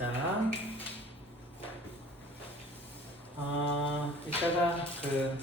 자, 이따가 그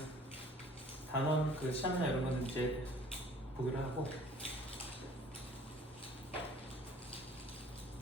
단원 그 시험나 이런 거는 이제 보기로 하고,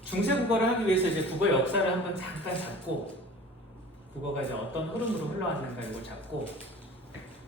중세 국어를 하기 위해서 이제 국어 역사를 한번 잠깐 잡고, 국어가 이제 어떤 흐름으로 흘러왔는가 이걸 잡고,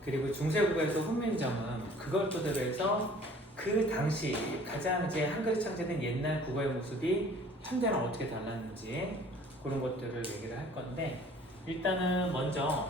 그리고 중세 국어에서 훈민정음 그걸 토대로 해서 그 당시 가장 이제 한글이 창제된 옛날 국어의 모습이 현대랑 어떻게 달랐는지 그런 것들을 얘기를 할 건데, 일단은 먼저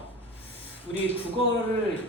우리 국어를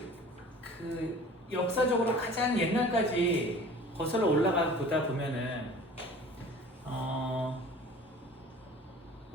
그 역사적으로 가장 옛날까지 거슬러 올라가 보다 보면은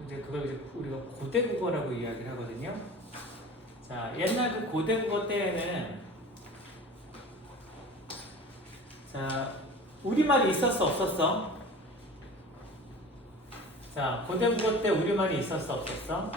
이제 그걸 이제 우리가 고대 국어라고 이야기를 하거든요. 자, 옛날 그 고대 국어 때에는 자, 우리말이 있었어 없었어? 자, 고대 국어 때 우리말이 있었어 없었어?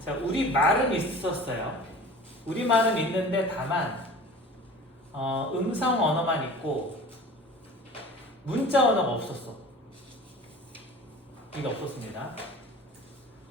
자, 우리말은 있었어요. 우리말은 있는데 다만 음성 언어만 있고 문자 언어가 없었어. 이게 없었습니다.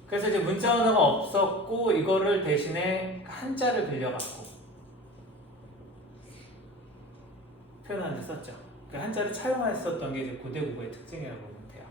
그래서 이제 문자 언어가 없었고 이거를 대신에 한자를 빌려갖고 표현하는 데 썼죠. 그 한자를 차용했었던 게 이제 고대 국어의 특징이라고 보면 돼요.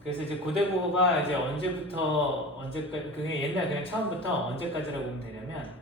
그래서 이제 고대 국어가 이제 언제까지 그게 옛날 그냥 처음부터 언제까지라고 보면 되냐면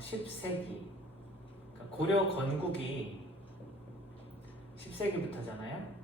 10세기, 그러니까 고려 건국이 10세기부터잖아요.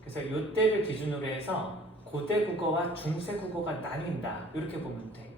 그래서 이때를 기준으로 해서 고대 국어와 중세 국어가 나뉜다 이렇게 보면 돼.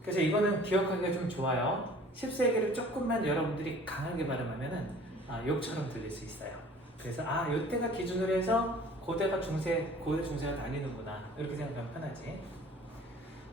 그래서 이거는 기억하기가 좀 좋아요. 10세기를 조금만 여러분들이 강하게 발음하면은 욕처럼 들릴 수 있어요. 그래서 이때가 기준으로 해서 고대 중세가 나뉘는구나 이렇게 생각하면 편하지.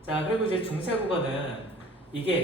자, 그리고 이제 중세 국어는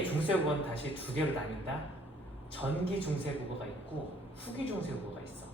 중세 국어는 다시 두 개로 나뉜다. 전기 중세 국어가 있고 후기 중세 국어가 있어.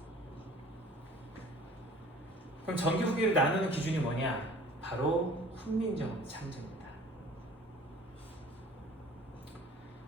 그럼 전기 후기를 나누는 기준이 뭐냐? 바로 훈민정음 창제입니다.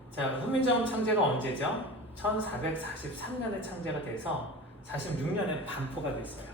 자, 훈민정음 창제가 언제죠? 1443년에 창제가 돼서 46년에 반포가 됐어요.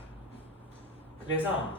그래서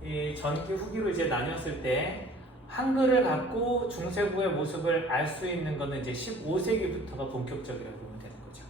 이 전기 후기로 이제 나뉘었을 때 한글을 갖고 중세국어의 모습을 알 수 있는 거는 이제 15세기부터가 본격적이라고 보면 되는 거죠.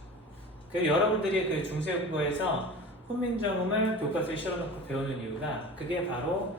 그래서 여러분들이 그 중세국어에서 훈민정음을 교과서에 실어놓고 배우는 이유가 그게 바로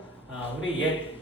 우리 옛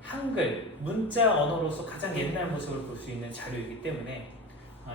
한글 문자 언어로서 가장 옛날 모습을 볼 수 있는 자료이기 때문에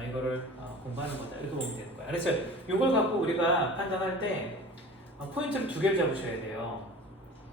이거를 공부하는 거다 이렇게 보면 되는 거야. 그래서 이걸 갖고 우리가 판단할 때 포인트를 두 개를 잡으셔야 돼요.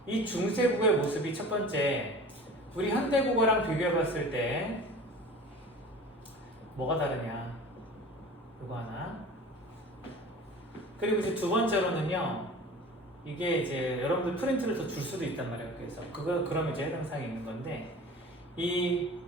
이 중세국어의 모습이 첫 번째 우리 현대국어랑 비교해봤을 때 뭐가 다르냐 이거 하나. 그리고 이제 두 번째로는요, 이게 이제 여러분들 프린트를 더 줄 수도 있단 말이에요. 그래서 그럼 이제 해당 사항이 있는 건데, 이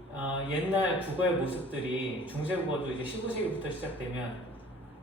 옛날 국어의 모습들이 중세국어도 이제 15세기부터 시작되면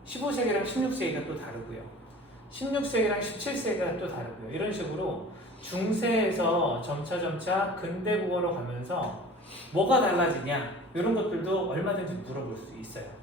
15세기랑 16세기가 또 다르고요, 16세기랑 17세기가 또 다르고요. 이런 식으로 중세에서 점차 근대국어로 가면서 뭐가 달라지냐 이런 것들도 얼마든지 물어볼 수 있어요.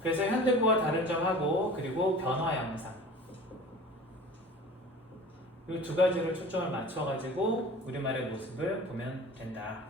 그래서 현대국어와 다른 점하고 그리고 변화 양상 이 두 가지를 초점을 맞춰가지고 우리말의 모습을 보면 된다.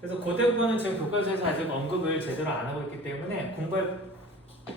그래서 고대국어는 지금 교과서에서 아직 언급을 제대로 안 하고 있기 때문에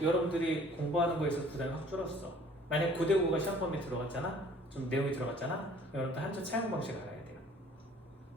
여러분들이 공부하는 거에 있어서 부담이 확 줄었어. 만약 고대국어가 시험범위에 들어갔잖아, 좀 내용이 들어갔잖아, 여러분들 한자 차용 방식 알아야 돼요.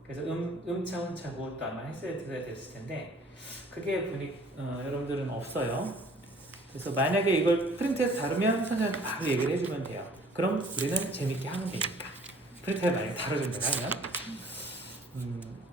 그래서 음차, 운차 그것도 아마 했어야 됐을 텐데 그게 여러분들은 없어요. 그래서 만약에 이걸 프린트해서 다루면 선생님한테 바로 얘기를 해주면 돼요. 그럼 우리는 재밌게 하면 되니까. 프린트에 만약에 다뤄준다고 하면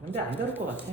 근데 안 다룰 것 같아.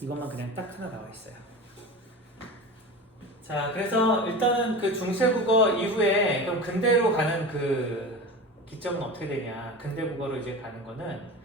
이것만 그냥 딱 하나 나와 있어요. 자, 그래서 일단은 그 중세국어 이후에 그럼 근대로 가는 그 기점은 어떻게 되냐? 근대국어로 이제 가는 거는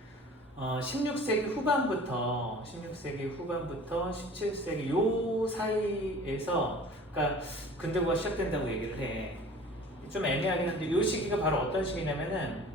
16세기 후반부터 17세기 요 사이에서 그러니까 근대국어가 시작된다고 얘기를 해. 좀 애매하긴 한데 요 시기가 바로 어떤 시기냐면은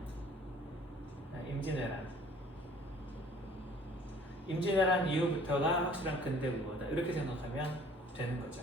임진왜란 이후부터가 확실한 근대국어다 이렇게 생각하면 되는 거죠.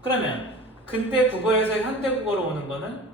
그러면 근대 국어에서 현대 국어로 오는 거는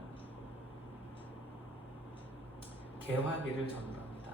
개화기를 전후로 합니다.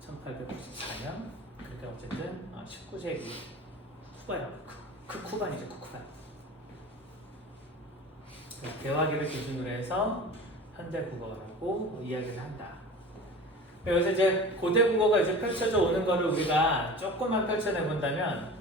1894년. 그러니까 어쨌든 19세기 후반이라고. 쿠반이죠, 쿠반. 개화기를 기준으로 해서 현대 국어라고 이야기를 한다. 그래서 이제 고대 국어가 이제 펼쳐져 오는 거를 우리가 조금만 펼쳐내 본다면,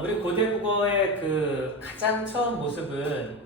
우리 고대 국어의 그 가장 처음 모습은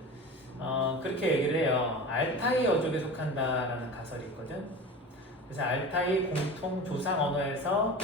그렇게 얘기를 해요. 알타이 어족에 속한다라는 가설이 있거든. 그래서 알타이 공통 조상 언어에서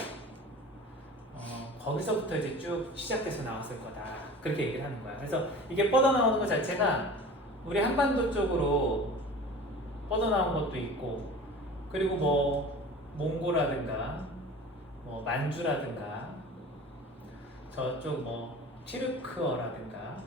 거기서부터 이제 쭉 시작돼서 나왔을 거다. 그렇게 얘기를 하는 거야. 그래서 이게 뻗어나오는 것 자체가 우리 한반도 쪽으로 뻗어나온 것도 있고, 그리고 뭐 몽고라든가 뭐 만주라든가 저쪽 뭐 티르크어라든가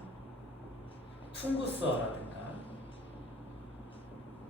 퉁구스어라든가,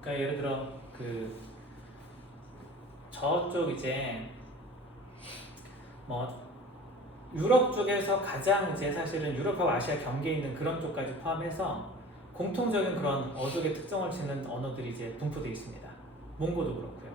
그러니까 예를 들어 그 저쪽 이제 뭐 유럽 쪽에서 가장 이제 사실은 유럽하고 아시아 경계에 있는 그런 쪽까지 포함해서 공통적인 그런 어족의 특성을 짓는 언어들이 이제 분포되어 있습니다. 몽고도 그렇고요,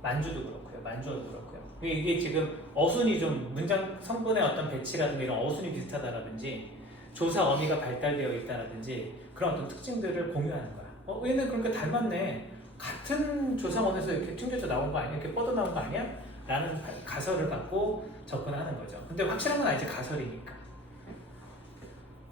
만주도 그렇고요, 만주어도 그렇고요. 이게 지금 어순이 좀 문장 성분의 어떤 배치라든지 이런 어순이 비슷하다라든지 조사 어미가 발달되어 있다라든지 그런 어떤 특징들을 공유하는 거야. 얘는 그러니까 닮았네. 같은 조상원에서 이렇게 튕겨져 나온 거 아니야? 이렇게 뻗어 나온 거 아니야? 라는 가설을 갖고 접근하는 거죠. 근데 확실한 건 아니지, 가설이니까.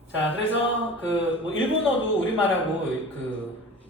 자, 그래서 뭐 일본어도 우리말하고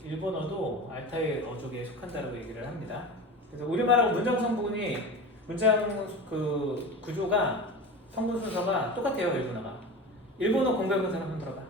일본어도 알타이 어족에 속한다라고 얘기를 합니다. 그래서 우리말하고 문장 성분이 문장 구조가 성분 순서가 똑같아요. 일본어 공부해본 사람 한번 들어봐.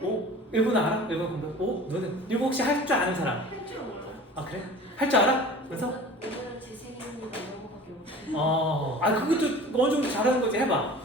오? 일본어 알아? 일본어 공부? 오? 너는 일본 혹시 할 줄 아는 사람? 할 줄은 몰라요. 아 그래? 할 줄 알아? 그래서? 오늘은 제 생일입니다 이런 거밖에 없어요. 그것도 어느 정도 잘하는 거지. 해봐.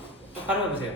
바로 해보세요.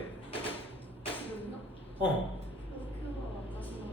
지금요? 학교가 아까시나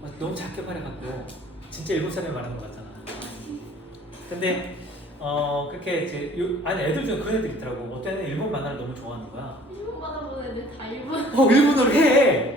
그랬어요. 너무 작게 말해갖고 진짜 일본 사람이 말하는 거 같잖아. 근데 그렇게 이제 아니 애들 중에 그런 애들 있더라고. 어떤 애는 일본 만화를 너무 좋아하는 거야. 일본 만화 보는 애들 다 일본. 일본어를 해.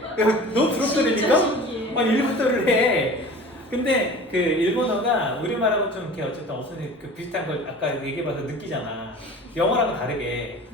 너 부럽다니까? 진짜 신기해. 일본어를 해. 근데 그 일본어가 우리말하고 좀 이렇게 어쨌든 어순이 비슷한 걸 아까 얘기해봐서 느끼잖아. 영어랑은 다르게.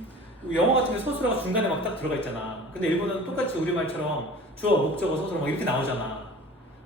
영어 같은 게 서술어가 중간에 막 딱 들어가 있잖아. 근데 일본어는 똑같이 우리말처럼 주어, 목적어, 서술어 막 이렇게 나오잖아.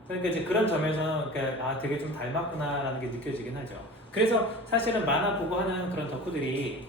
그러니까 이제 그런 점에서는 그러니까 되게 좀 닮았구나라는 게 느껴지긴 하죠. 그래서 사실은 만화 보고 하는 그런 덕후들이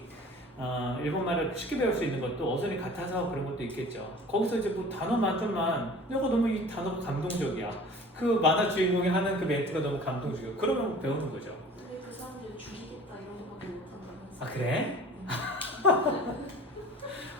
일본말을 쉽게 배울 수 있는 것도 어순이 같아서 그런 것도 있겠죠. 거기서 이제 뭐 단어 만점만 내가 너무 이 단어가 감동적이야. 그 만화 주인공이 하는 그 멘트가 너무 감동적이야. 그러면 배우는 거죠. 근데 그 사람들 죽이겠다 이런 거밖에 못한다면서. 아 그래?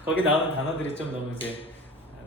거기 나오는 단어들이 좀 너무 이제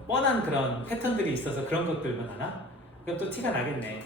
뻔한 그런 패턴들이 있어서 그런 것들만 하나? 그럼 또 티가 나겠네.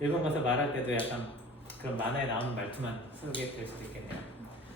일본 가서 말할 때도 약간 그런 만화에 나오는 말투만 쓰게 될 수도 있겠네요.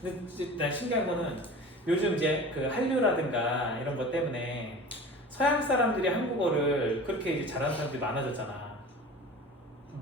근데 이제 난 신기한 거는 요즘 이제 그 한류라든가 이런 것 때문에 서양 사람들이 한국어를 그렇게 이제 잘하는 사람들이 많아졌잖아.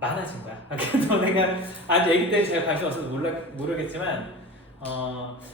많아진 거야. 그래서 내가 아직 애기 때 제가 관심 없어서 모르겠지만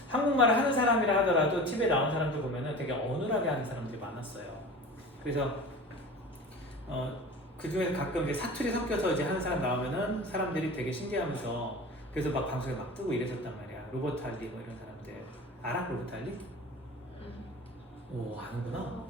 한국말을 하는 사람이라 하더라도 TV에 나온 사람들 보면은 되게 어눌하게 하는 사람들이 많았어요. 그래서 그 중에 가끔 이제 사투리 섞여서 이제 하는 사람 나오면은 사람들이 되게 신기하면서 그래서 막 방송에 막 뜨고 이랬었단 말이야. 로버트 할리 뭐 이런 사람들 알아? 로버트 할리? 오 아는구나.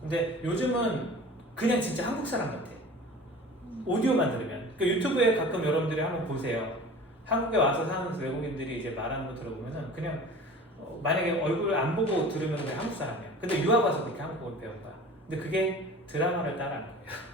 근데 요즘은 그냥 진짜 한국 사람 같아. 오디오만 들으면. 그 유튜브에 가끔 여러분들이 한번 보세요. 한국에 와서 사는 외국인들이 이제 말하는 거 들어보면은 그냥 만약에 얼굴을 안 보고 들으면 그냥 한국 사람이야. 근데 유학 와서 그렇게 한국어를 배운 거야. 근데 그게 드라마를 따라한 거예요.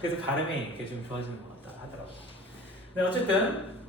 그래서 발음이 이렇게 좀 좋아지는 것 같다 하더라고요. 근데 어쨌든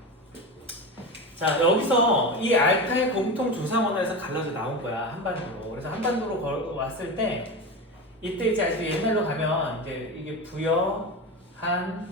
자 여기서 이 알타의 공통 조상 언어에서 갈라져 나온 거야 한반도로. 그래서 한반도로 왔을 때 이때 이제 아주 옛날로 가면 이제 이게 부여한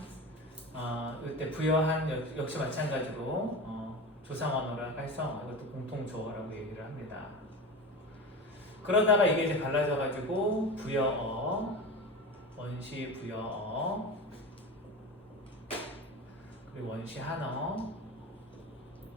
이때 부여한 역시 마찬가지로 조상 언어라고 해서 이것도 공통 조어라고 얘기를 합니다. 그러다가 이게 이제 갈라져가지고 부여어, 원시 부여어, 그리고 원시 한어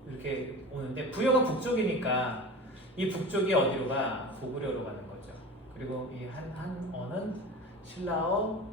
이렇게 오는데 부여가 북쪽이니까 이 북쪽이 어디로 가? 고구려로 가는 거죠. 그리고 이 한어는 신라어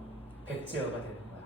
백제어가 되는 거야.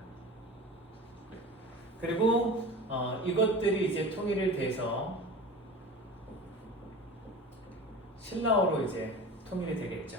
그리고 이것들이 이제 통일이 돼서 신라어로 이제 통일이 되겠죠.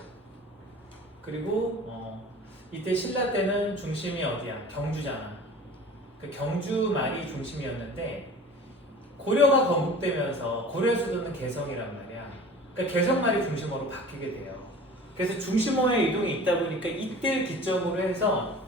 그리고 이때 신라 때는 중심이 어디야? 경주잖아. 그 경주말이 중심이었는데 고려가 건국되면서 고려 수도는 개성이란 말이야. 그러니까 개성말이 중심어로 바뀌게 돼요. 그래서 중심어의 이동이 있다 보니까 이때를 기점으로 해서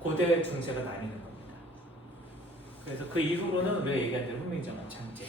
고대 중세가 나뉘는 겁니다. 그래서 그 이후로는 우리가 얘기한 대로 훈민정음, 창제,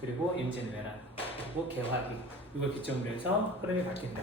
그리고 임진왜란, 그리고 개화기 이걸 기점으로 해서 흐름이 바뀐다.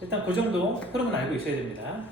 일단 그 정도 흐름은 알고 있어야 됩니다.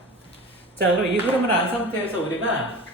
자, 그럼 이 흐름을 안 상태에서 우리가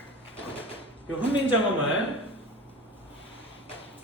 이 훈민정음을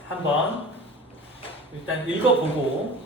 한번 일단 읽어보고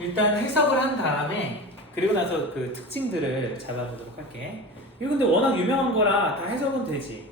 일단 해석을 한 다음에 그리고 나서 그 특징들을 잡아보도록 할게. 이거 근데 워낙 유명한 거라 다 해석은 되지.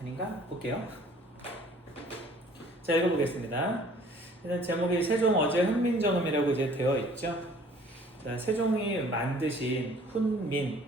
아닌가? 볼게요. 자, 읽어보겠습니다. 일단 제목이 세종 어제 훈민정음이라고 이제 되어 있죠. 자, 세종이 만드신 훈민,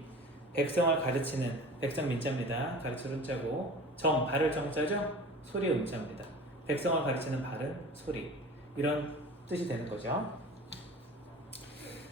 백성을 가르치는 백성 민자입니다. 가르치는 훈자고 정, 발을 정자죠. 소리 음자입니다. 백성을 가르치는 발은 소리. 이런 뜻이 되는 거죠.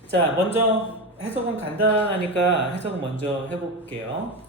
자, 먼저 해석은 간단하니까 해석은 먼저 해볼게요.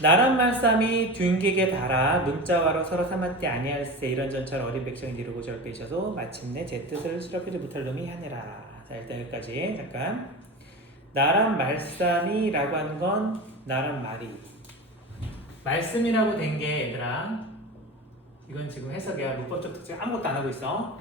나란 말씀이 둔기게 달아 문자와로 서로 삼았디 아니할세 이런 전철 어린 백성이 이루고 절빼셔도 마침내 제 뜻을 수렵하지 못할 놈이 하니라. 자, 일단 여기까지 잠깐. 나란 말씀이라고 하는 건 나란 말이 말씀이라고 된 게 얘들아 이건 지금 해석이야. 문법적 특징 아무것도 안 하고 있어.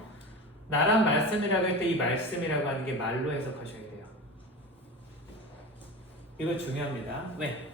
나란 말씀이라고 할 때 이 말씀이라고 하는 게 말로 해석하셔야 돼요. 이거 중요합니다. 왜?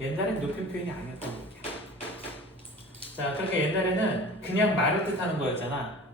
옛날엔 높임 표현이 아니었던 얘기야. 자, 그러니까 옛날에는 그냥 말을 뜻하는 거였잖아.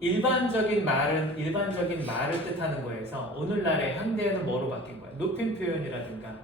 일반적인 말을 뜻하는 거에서 오늘날의 현대에는 뭐로 바뀐 거야? 높임 표현이라든가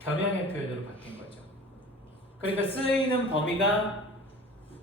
겸양의 표현으로 바뀐 거죠. 그러니까 쓰이는 범위가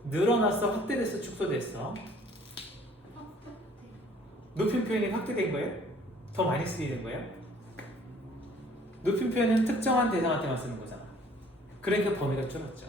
늘어났어, 확대됐어, 축소됐어? 높임 표현이 확대된 거예요? 더 많이 쓰이는 거예요? 높임 표현은 특정한 대상한테만 쓰는 거잖아. 그러니까 범위가 줄었죠.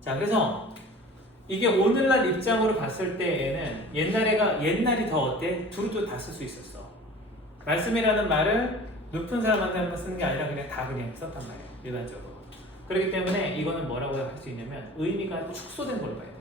자, 그래서 이게 오늘날 입장으로 봤을 때에는 옛날이 더 어때? 두루두 다 쓸 수 있었어. 말씀이라는 말을 높은 사람한테 쓰는 게 아니라 그냥 다 그냥 썼단 말이에요. 일반적으로. 그렇기 때문에 이거는 뭐라고 할 수 있냐면 의미가 축소된 걸로 봐야 돼요.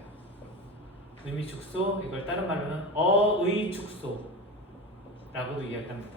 의미 축소, 이걸 다른 말로는 어의 축소라고도 이야기합니다.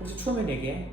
혹시 추우면 얘기해.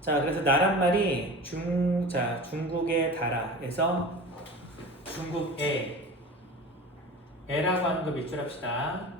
자, 그래서 나란 말이 중국의 다라에서 중국의 애라고 하는 거 밑줄합시다.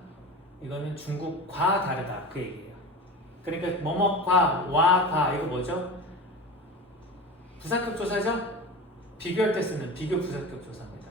이거는 중국과 다르다 그 얘기예요. 그러니까 뭐뭐과 와과 이거 뭐죠? 부사격 조사죠? 비교할 때 쓰는 비교 부사격 조사입니다.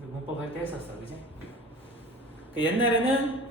문법 할 때 했었어, 그지? 옛날에는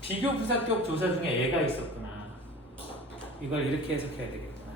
비교 부사격 조사 중에 애가 있었구나. 이걸 이렇게 해석해야 되겠구나.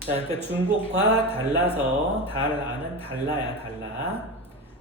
자, 그러니까 중국과 달라서 달라는 달라야 달라.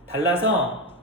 달라서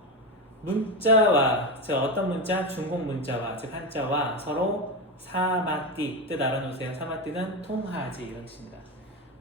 문자와 어떤 문자? 중국 문자와 즉 한자와 서로 사마띠 뜻 알아놓으세요. 사마띠는 통하지 이런 뜻입니다.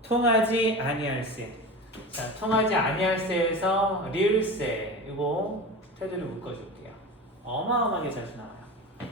통하지 아니할세. 자, 통하지 아니할세에서 리을세 이거 테두리 묶어줄게요. 어마어마하게 자주 나와요.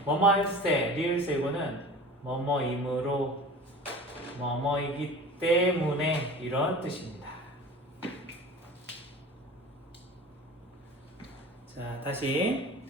뭐뭐할세, 리을세 이거는 뭐뭐이므로 뭐뭐이기 때문에 이런 뜻입니다. 자, 다시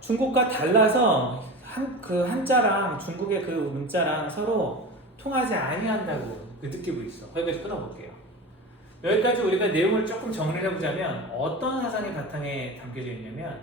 중국과 달라서 한자랑 중국의 그 문자랑 서로 통하지 아니한다고 느끼고 있어. 거기까지 끊어볼게요. 여기까지 우리가 내용을 조금 정리를 해보자면 어떤 사상이 바탕에 담겨져 있냐면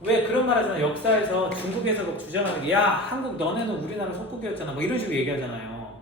왜 그런 말 하잖아. 역사에서 중국에서 주장하는 게 야 한국 너네는 우리나라 속국이었잖아 뭐 이런 식으로 얘기하잖아요.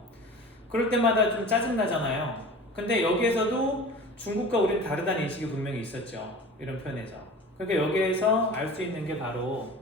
그럴 때마다 좀 짜증나잖아요. 근데 여기에서도 중국과 우리는 다르다는 인식이 분명히 있었죠. 이런 표현에서. 그러니까 여기에서 알 수 있는 게 바로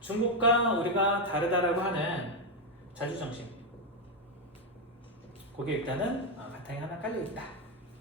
중국과 우리가 다르다라고 하는 자주정신. 그게 일단은 바탕에 하나 깔려 있다.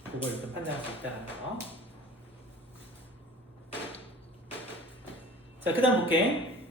그걸 일단 판단할 수 있다는 거. 자, 그다음 볼게.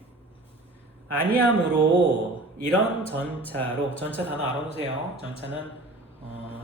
아니함으로 이런 전차로 전차 단어 알아놓으세요. 전차는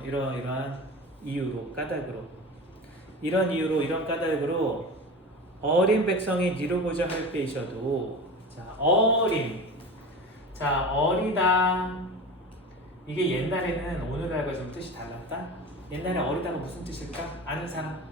이러이러한 이유로 까닭으로 이런 이유로 이런 까닭으로 어린 백성이 이루고자 할 때이셔도 자 어린 자 어리다 이게 옛날에는 오늘날과 좀 뜻이 달랐다. 옛날에 어리다가 무슨 뜻일까? 아는 사람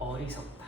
어리석다.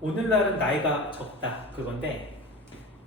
오늘날은 나이가 적다 그건데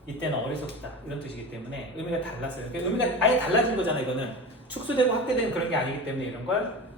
이때는 어리석다 이런 뜻이기 때문에 의미가 달랐어요. 그러니까 의미가 아예 달라진 거잖아요. 이거는 축소되고 확대되는 그런 게 아니기 때문에 이런 걸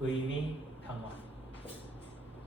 의미 변화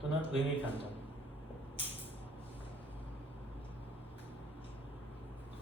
또는 의미 변동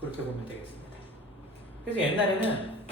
그렇게 보면 되겠습니다. 그래서 옛날에는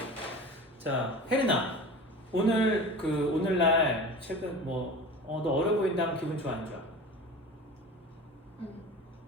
자 혜린아 오늘날 최근 너 어려 보인다 하면 기분 좋아 안 좋아?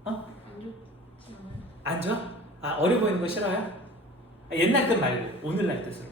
안 좋지 않아요? 안 좋아? 아 어려 보이는 거 싫어요? 아, 옛날 뜻 말고 오늘날 뜻으로.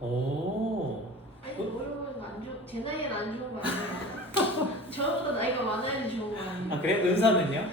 오. 아니 모르면 안 좋. 제 나이엔 안 좋은 거 아니에요? 저보다 나이가 많아야지 좋은 거 아니에요? 아 그래? 은서는요?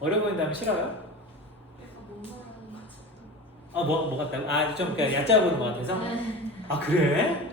어려 보인다면 싫어요? 약간 못 말하는 것 같아요. 뭐 같다고? 아 좀 그냥 얕잡아 보는 것 같아서? 네. 아 그래?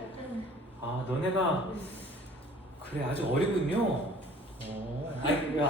아 너네가 그래 아주 어리군요.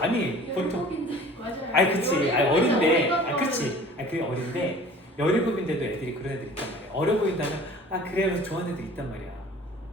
아니 보통 열일곱인데 맞아요. 아니 그치 아니 어린데 어리다고 그치 아니 그게 어린데 17인데도 애들이 그런 애들 있단 말이야. 어려 보인다면 아 그래 하면서 좋아하는 애들 있단 말이야.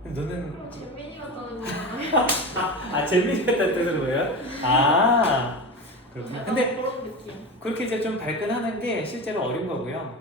근데 너는 그럼 재민이 같다는 거잖아요. 재밌게 했다는 뜻으로 보여요? 아 그렇구나. 약간 근데 그런 느낌. 그렇게 이제 좀 발끈하는 게 실제로 어린 거고요.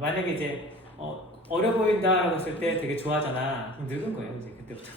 만약에 이제 어려 보인다라고 했을 때 되게 좋아하잖아. 그럼 늙은 거예요 이제 그때부터.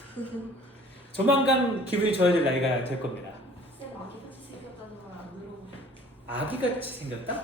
조만간 기분이 좋아질 나이가 될 겁니다. 쌤 아기같이 생겼다는 말 안 들어보셨어요? 아기같이 생겼다?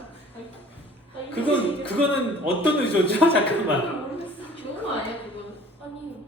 아니, 그거는 어떤 의도죠? 잠깐만. 그걸 모르겠어. 좋은 거 아니야 그건? 아니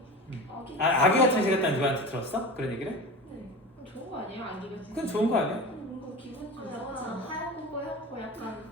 아기. 아기같이 생겼다는 누구한테 들었어? 그런 얘기를? 네. 그건 좋은 거 아니에요 아기같이? 그건 좋은 거 아니야? 뭔가 기분 좀 약간 하얗고 뽀얗고 약간.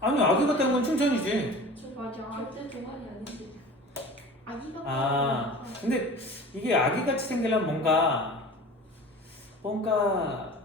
아니 아기 같다는 건 칭찬이지. 저 맞아. 절대 동안이 아닌데. 아기가. 아 근데 이게 아기같이 생기려면 뭔가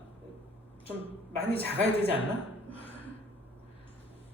좀 많이 작아야 되지 않나?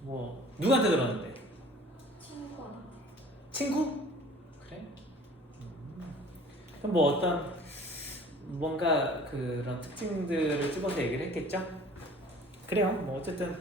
뭐 누구한테 들었는데? 친구한테. 친구? 그래? 그럼 뭐 어떤 뭔가 그런 특징들을 집어서 얘기를 했겠죠? 그래요. 뭐 어쨌든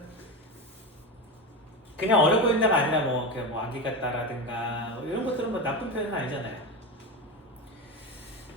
그냥 어려 보인다가 아니라 그냥 아기 같다라든가 이런 것들은 뭐 나쁜 표현은 아니잖아요.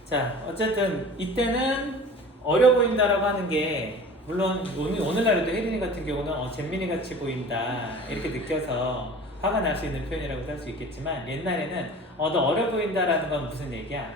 자, 어쨌든 이때는 어려 보인다라고 하는 게 물론 오늘날에도 혜린이 같은 경우는 잼민이 같이 보인다 이렇게 느껴서 화가 날 수 있는 표현이라고 할 수 있겠지만 옛날에는 너 어려 보인다라는 건 무슨 얘기야?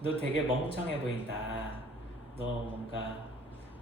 너 되게 멍청해 보인다. 너 뭔가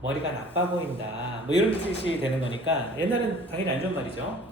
머리가 나빠 보인다. 뭐 이런 뜻이 되는 거니까 옛날엔 당연히 안 좋은 말이죠.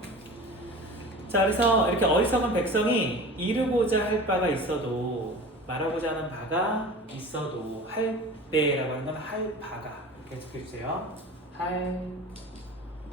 자, 그래서 이렇게 어리석은 백성이 이루고자 할 바가 있어도 말하고자 하는 바가 있어도 할 때라고 하는 건 할 바가 계속 해주세요. 할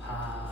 바가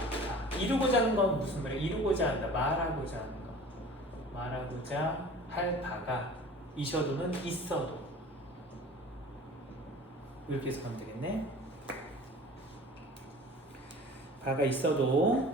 이루고자 하는 건 무슨 말이에요? 이루고자 한다. 말하고자 하는 거. 말하고자 할 바가 있어도는 있어도 이렇게 해서 가면 되겠네. 바가 있어도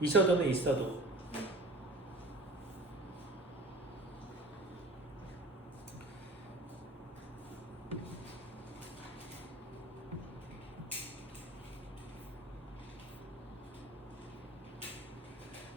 있어도는 있어도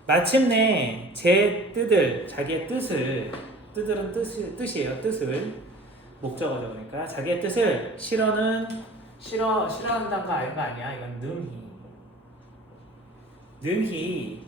마침내 제 뜻을 자기의 뜻을 뜻은 뜻이에요. 뜻을 목적어죠. 그러니까 자기의 뜻을 싫어한다는 거 아니야. 이건 능히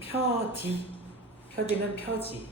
펴디는 펴지.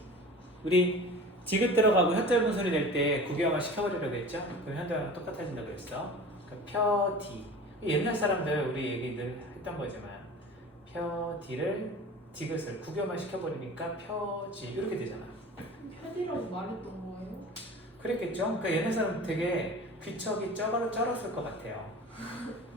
우리 디귿 들어가고 혀 짧은 소리 낼 때 구경을 시켜버리려고 했죠. 그럼 현대어랑 똑같아진다고 그랬어. 그러니까 펴디. 옛날 사람들 우리 얘기들 했던 거지만 펴디를 디귿을 구경만 시켜버리니까 펴지 이렇게 되잖아. 편이라고 말했던 거예요? 그랬겠죠. 그러니까 옛날 사람 되게 귀척이 쩔었을 것 같아요.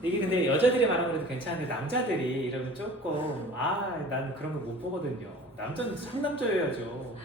이게 근데 여자들이 말하는 거는 괜찮은데 남자들이 이러면 조금 난 그런 거 못 보거든요. 남자는 상남자여야죠.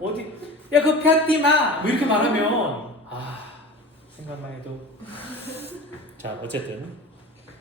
어디 야 그거 펴띠 마! 뭐 이렇게 말하면 생각만 해도 자 어쨌든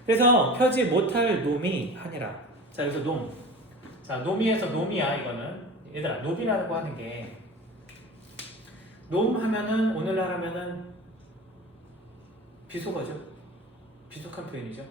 그래서 펴지 못할 놈이 하니라. 자 여기서 놈. 자 놈이에서 놈이야 이거는. 얘들아 놈이라고 하는 게 놈 하면은 오늘날 하면은 비속어죠. 비속한 표현이죠.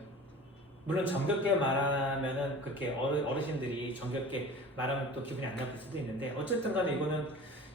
물론 정겹게 말하면은 그렇게 어르신들이 정겹게 말하면 또 기분이 안 나쁠 수도 있는데 어쨌든 간에 이거는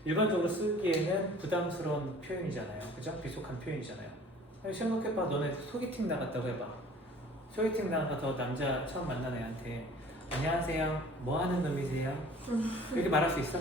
일반적으로 쓰기에는 부담스러운 표현이잖아요. 그죠? 비속한 표현이잖아요. 생각해봐. 너네 소개팅 나갔다고 해봐. 소개팅 나가서 남자 처음 만난 애한테 안녕하세요. 뭐 하는 놈이세요? 이렇게 말할 수 있어?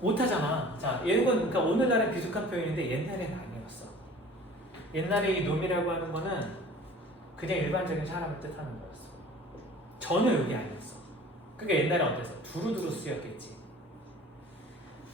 못하잖아. 자, 이건 그러니까 오늘날은 비속한 표현인데 옛날에는 아니었어. 옛날에 이 놈이라고 하는 거는 그냥 일반적인 사람을 뜻하는 거였어. 전혀 이게 아니었어. 그러니까 옛날에 어땠어? 두루두루 쓰였겠지.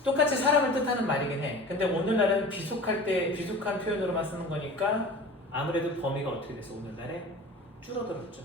똑같이 사람을 뜻하는 말이긴 해. 근데 오늘날은 비속할 때 비속한 표현으로만 쓰는 거니까 아무래도 범위가 어떻게 됐어? 오늘날에 줄어들었죠.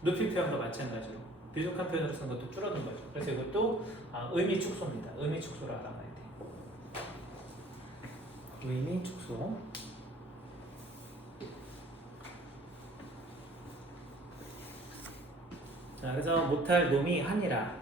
높이 표현과 마찬가지로 비속한 표현으로 쓰는 것도 줄어든 거죠. 그래서 이것도 의미 축소입니다. 의미 축소로 알아봐야 돼. 의미 축소. 자, 그래서 못할 놈이 하니라.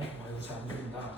이거 잘 안 들린다.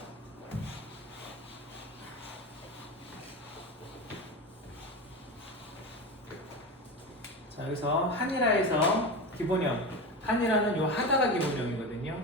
자, 여기서 하니라에서 기본형. 하니라는 요 하다가 기본형이거든요.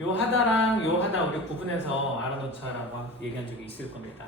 요 하다랑 요 하다 우리 구분해서 알아놓자라고 얘기한 적이 있을 겁니다.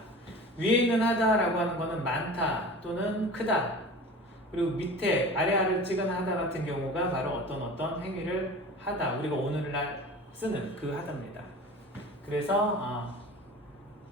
위에 있는 하다라고 하는 거는 많다 또는 크다. 그리고 밑에 아래아를 찍은 하다 같은 경우가 바로 어떤 행위를 하다. 우리가 오늘날 쓰는 그 하다입니다. 그래서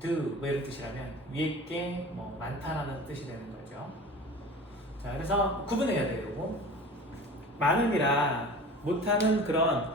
do 뭐 이런 뜻이라면 위에 게 뭐 많다라는 뜻이 되는 거죠. 자, 그래서 구분해야 돼요. 이거 많음이라 못하는 그런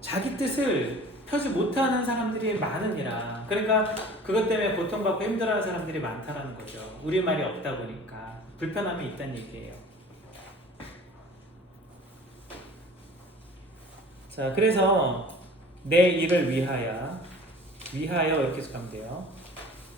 자기 뜻을 펴지 못하는 사람들이 많으니라. 그러니까 그것 때문에 고통받고 힘들어하는 사람들이 많다라는 거죠. 우리말이 없다 보니까 불편함이 있다는 얘기예요. 자, 그래서 내 일을 위하여 이렇게 해석하면 돼요.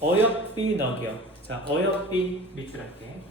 어여삐 너겨. 자, 어여삐 밑줄할게.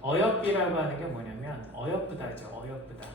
어여삐라고 하는 게 뭐냐면 어여쁘다죠. 어여쁘다.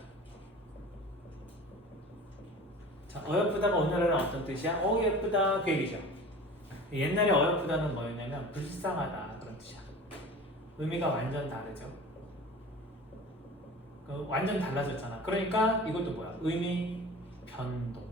자, 어여쁘다가 오늘날은 어떤 뜻이야? 예쁘다 그 얘기죠. 옛날에 어여쁘다는 뭐였냐면 불쌍하다 그런 뜻이야. 의미가 완전 다르죠. 완전 달라졌잖아. 그러니까 이것도 뭐야? 의미 변동,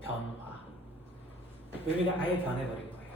변화. 의미가 아예 변해버린 거예요.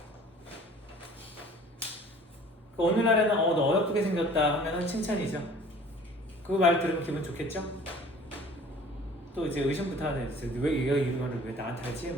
오늘날에는 너 어여쁘게 생겼다 하면은 칭찬이죠. 그 말 들으면 기분 좋겠죠? 또 이제 의심부터 하는 애들, 왜 이런 말을 왜 나한테 하지?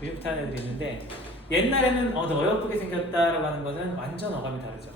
의심부터 하는 애들이 있는데 옛날에는 너 어여쁘게 생겼다라고 하는 것은 완전 어감이 다르죠.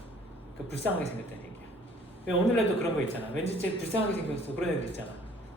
그러니까 불쌍하게 생겼다는 얘기야. 오늘날도 그런 거 있잖아. 왠지 쟤 불쌍하게 생겼어. 그런 애들 있잖아.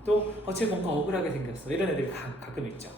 또 쟤 뭔가 억울하게 생겼어. 이런 애들이 가끔 있죠.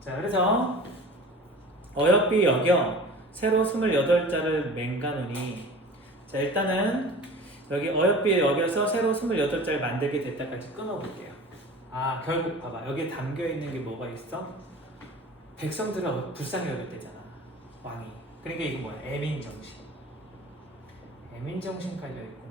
자, 그래서 어여삐 여겨 세로 28자를 맹가노니. 자, 일단은 여기 어여삐 여겨서 세로 28자를 만들게 됐다까지 끊어볼게요. 결국 봐봐. 여기에 담겨있는 게 뭐가 있어? 백성들을 불쌍히 여길 때잖아. 왕이. 그러니까 이거 뭐야? 애민정신. 애민정신 깔려있구나.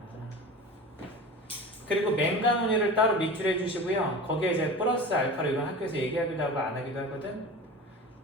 그리고 맹가노니를 따로 밑줄해 주시고요. 거기에 이제 플러스 알파로 이건 학교에서 얘기하기도 하고 안 하기도 하거든.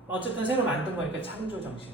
어쨌든 새로 만든 거니까 창조정신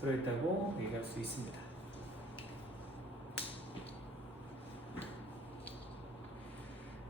들어있다고 얘기할 수 있습니다.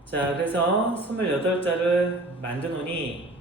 자, 그래서 28자를 만드노니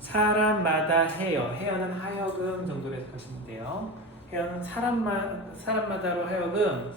사람마다 해여는 하여금 정도로 해석하시면 돼요. 해여는 사람마다로 하여금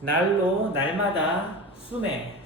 날마다 수매는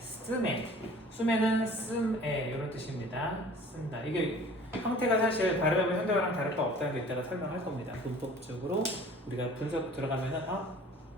씀에 이런 뜻입니다. 쓴다. 이게 형태가 사실 발음하면 현대어랑 다를 바 없다는 게 이따가 설명할 겁니다. 문법적으로 우리가 분석 들어가면은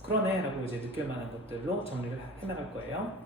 그러네 라고 이제 느낄 만한 것들로 정리를 해나갈 거예요.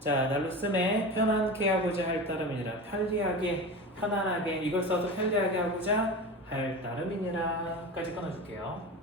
자, 날로 씀에 편안케 하고자 할 따름이니라. 편리하게 편안하게 이걸 써서 편리하게 하고자 할 따름이니라까지 끊어줄게요.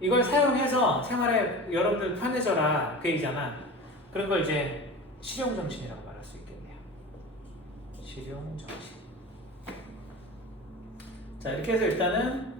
이걸 사용해서 생활에 여러분들 편해져라 그 얘기잖아. 그런 걸 이제 실용정신이라고 말할 수 있겠네요. 실용정신. 자, 이렇게 해서 일단은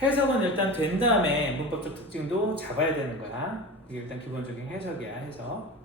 해석은 일단 된 다음에 문법적 특징도 잡아야 되는 거야. 이게 일단 기본적인 해석이야, 해석.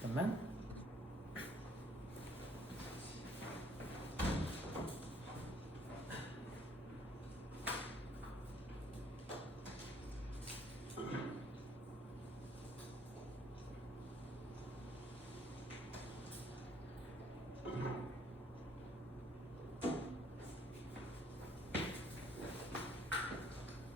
잠깐만.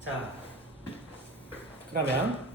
자, 그러면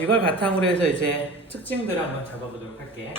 이걸 바탕으로 해서 이제 특징들을 한번 잡아보도록 할게.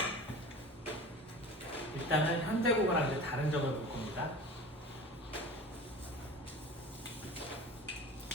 일단은 현대국어랑 이제 다른 점을 볼 겁니다.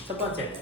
첫 번째,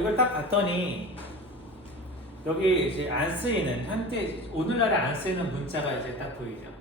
이걸 딱 봤더니 여기 이제 안 쓰이는 현대 오늘날에 안 쓰이는 문자가 이제 딱 보이죠.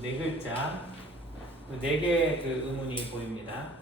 네 글자, 네 개의 그 의문이 보입니다.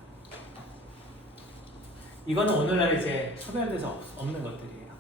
이거는 오늘날 이제 소멸돼서 없는 것들이에요.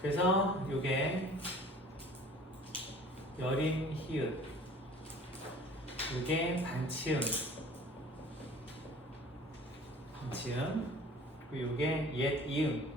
그래서 이게 여림, 히읗, 이게 반치음, 그리고 이게 옛 이음,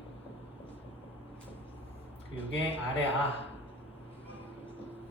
그리고 이게 아래 아,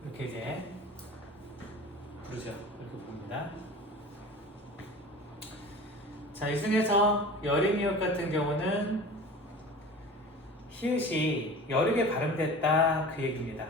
이렇게 이제 부르죠. 이렇게 봅니다. 자, 이 중에서 여림이옷 같은 경우는 히읗이 여르게 발음됐다 그 얘기입니다.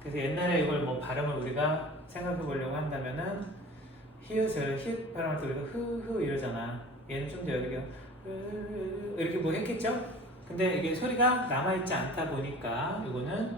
그래서 옛날에 이걸 뭐 발음을 우리가 생각해 보려고 한다면은 히읗을 히읗 발음할 때 우리가 흐흐 이러잖아. 얘는 좀 더 여르게 이렇게 뭐 했겠죠? 근데 이게 소리가 남아있지 않다 보니까 이거는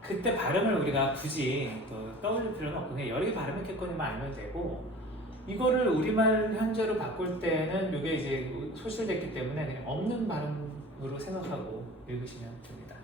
그때 발음을 우리가 굳이 또 떠올릴 필요는 없고 그냥 여러 개 발음했겠거니만 알면 되고 이거를 우리말 현재로 바꿀 때는 이게 이제 소실됐기 때문에 그냥 없는 발음으로 생각하고 읽으시면 됩니다.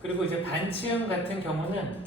그리고 이제 반치음 같은 경우는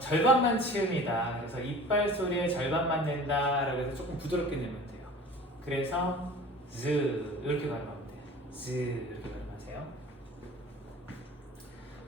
절반만 치음이다. 그래서 이빨 소리의 절반만 낸다라고 해서 조금 부드럽게 내면 돼요. 그래서 즈 이렇게 발음하면 돼요. 즈 이렇게 발음하세요.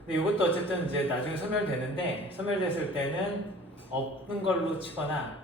근데 이것도 어쨌든 이제 나중에 소멸되는데 소멸됐을 때는 없는 걸로 치거나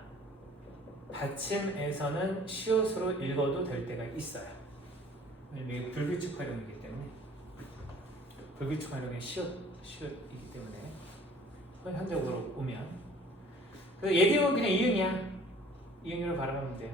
받침에서는 시옷으로 읽어도 될 때가 있어요. 왜냐면 이게 불규칙 활용이기 때문에 불규칙 활용의 시옷이기 때문에 현적으로 오면 그래서 예딩은 그냥 이응이야. 이응으로 발음하면 돼요.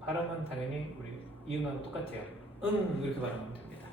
발음은 당연히 우리 이응하고 똑같아요. 응 이렇게 발음하면 됩니다.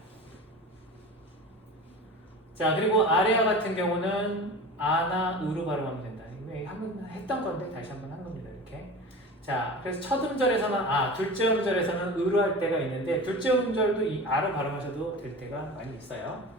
자, 그리고 아레아 같은 경우는 아나 으로 발음하면 된다. 이거 한번 했던 건데 다시 한번 한 겁니다. 이렇게. 자, 그래서 첫 음절에서는 둘째 음절에서는 으로 할 때가 있는데 둘째 음절도 이 아로 발음하셔도 될 때가 많이 있어요.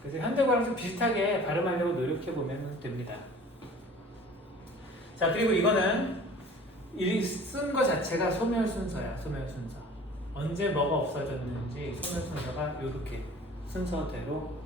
그래서 현대어랑 좀 비슷하게 발음하려고 노력해 보면 됩니다. 자, 그리고 이거는 쓴 거 자체가 소멸 순서야. 소멸 순서. 언제 뭐가 없어졌는지 소멸 순서가 이렇게 순서대로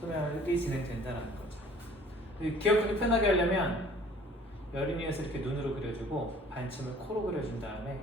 소멸이 진행된다는 거죠. 기억하기 편하게 하려면 여린이에서 이렇게 눈으로 그려주고 반침을 코로 그려준 다음에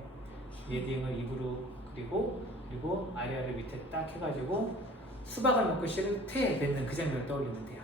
예딩을 입으로 그리고 아리아를 밑에 딱 해가지고 수박을 먹고 씨를 태에 뱉는 그 장면을 떠올리면 돼요.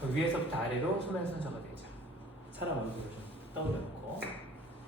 그 위에서부터 아래로 소멸 순서가 되죠. 사람 얼굴을 좀 떠올려놓고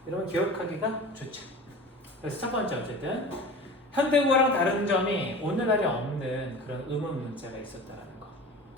이러면 기억하기가 좋죠. 그래서 첫 번째 어쨌든 현대국어랑 다른 점이 오늘날에 없는 그런 의문 문자가 있었다는 거.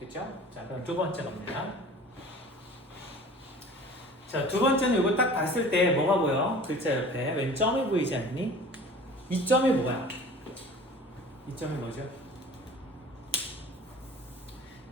됐죠? 자, 그럼 두 번째 갑니다. 자, 두 번째는 이거 딱 봤을 때 뭐가 보여? 글자 옆에 웬 점이 보이지 않니? 이 점이 뭐야? 이 점이 뭐죠?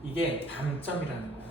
이게 방점이라는 거야.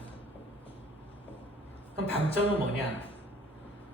그럼 방점은 뭐냐?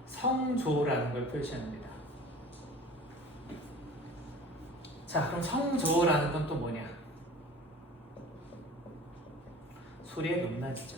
성조라는 걸 표시합니다. 자, 그럼 성조라는 건 또 뭐냐? 소리의 높낮이죠.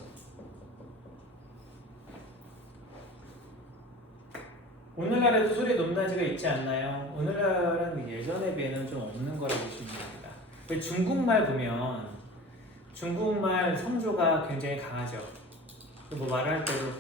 오늘날에도 소리 높낮이가 있지 않나요? 오늘날은 예전에 비해는 좀 없는 거라고 보시면 됩니다. 근데 중국말 보면 중국말 성조가 굉장히 강하죠. 뭐 말할 때도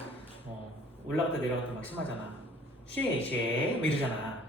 올라갔다 내려갔다 막 심하잖아. 쉐쉐 뭐 이러잖아.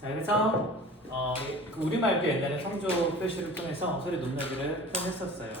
자 그래서 우리말도 옛날에 성조 표시를 통해서 소리 높낮이를 표현했었어요.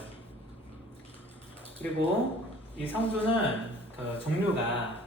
그리고 이 성조는 그 종류가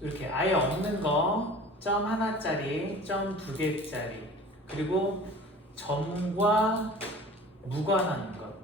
이렇게 아예 없는 거, 점 하나짜리, 점 두 개짜리, 그리고 점과 무관한 것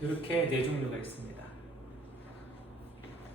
이렇게 네 종류가 있습니다.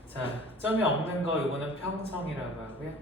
자, 점이 없는 거 이거는 평성이라고 하고요.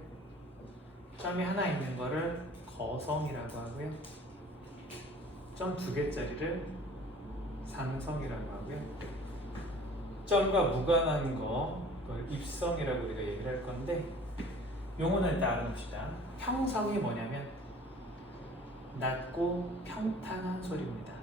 점이 하나 있는 거를 거성이라고 하고요. 점 두 개짜리를 상성이라고 하고요. 점과 무관한 거 그걸 입성이라고 우리가 얘기를 할 건데 용어는 일단 알아봅시다. 평성이 뭐냐면 낮고 평탄한 소리입니다.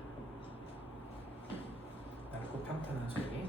낮고 평탄한 소리.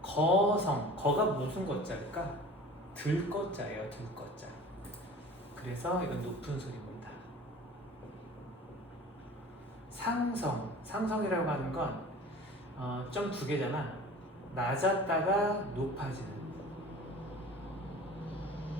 거성, 거가 무슨 거자일까? 들거자예요, 들거자. 그래서 이건 높은 소리입니다. 상성, 상성이라고 하는 건 점 두 개잖아. 낮았다가 높아지는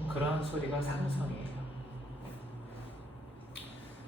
그런 소리가 상성이에요.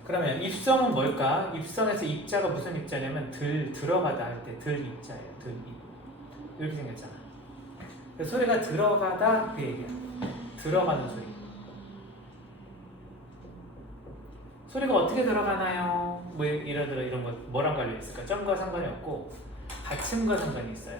그러면 입성은 뭘까? 입성에서 입자가 무슨 입자냐면 들어가다 할 때 들입자예요. 들입. 이렇게 생겼잖아. 소리가 들어가다 그 얘기야. 들어가는 소리. 소리가 어떻게 들어가나요? 뭐 이런 거 뭐랑 관련 있을까? 점과 상관이 없고 받침과 상관이 있어요.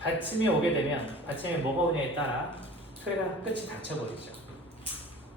받침이 오게 되면 받침이 뭐가 오냐에 따라 소리가 끝이 닫혀버리죠.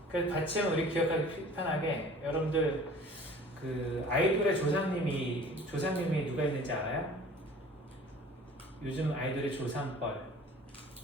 그래서 받침은 우리 기억하기 편하게 여러분들 그 아이돌의 조상님이 누가 있는지 알아요? 요즘 아이돌의 조상뻘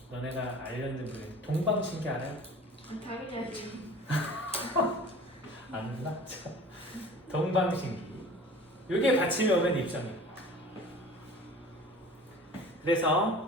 너네가 알려는 분이 동방신기 알아요? 당연히 알죠. 아는구나. 동방신기. 이게 받침이 오면 입성이에요. 그래서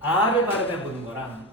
아를 발음해 보는 거랑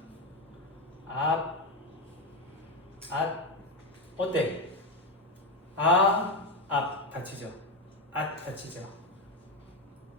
어때? 앞 다치죠. 다치죠.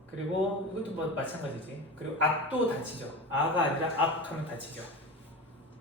그리고 이것도 뭐 마찬가지지. 그리고 앞도 다치죠. 아가 아니라 앞 하면 다치죠.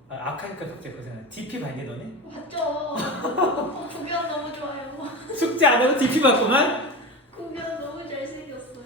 악하니까 갑자기 그 생각. DP 봤니 너네? 맞죠. 구경 너무 좋아요. 숙제 안 하고 DP 봤구만. 구경 너무 잘생겼어요.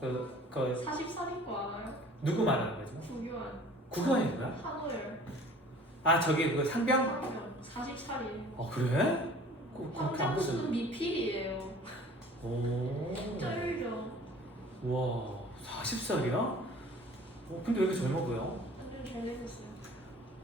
그 44인 거 알아요? 누구 말하는 거지? 구교환. 구건이 뭐야? 한오열. 저기 그 상병? 44일. 그래? 그렇게 안 보던. 황장수는 미필이에요. 오. 쩔죠. 와 40살이야? 근데 왜 이렇게 젊어 보여? 완전 잘생겼어요.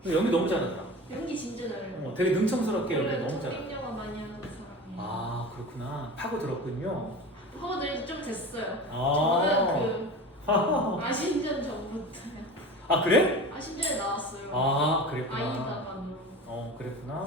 연기 너무 잘하더라. 연기 진짜 잘해요. 되게 능청스럽게 연기 원래 너무 잘하. 땡영화 많이 하는 사람이에요. 그렇구나. 파고 들었군요. 허들이 좀 됐어요. 아. 저는 그 아신전 전부터요. 그래? 아신전에 나왔어요. 그랬구나. 아이다만으로. 그랬구나.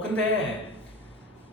근데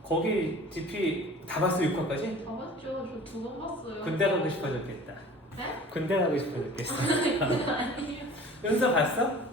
거기 DP 다 봤어 6화까지? 다 봤죠. 저 2번 봤어요. 군대 가고 싶어졌겠다. 네? 군대 가고 싶어졌겠어. 아니요. 연서 봤어?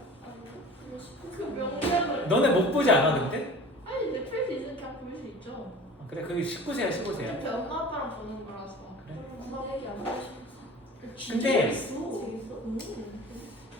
그 명작을. 너네 못 보지 않아 근데? 아니 넷플릭스 있으면 그냥 볼 수 있죠. 그래 그게 19세야 19세야. 어차피 엄마 아빠랑 보는 거라서. 그래? 군대 얘기 안 하고 싶었어. 근데 재밌어.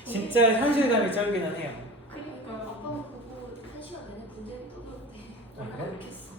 진짜 현실감이 쩔기는 해요. 그니까요. 아빠가 보고 1시간 내내 군대 얘기 떠들었대. 그래? 모르겠어.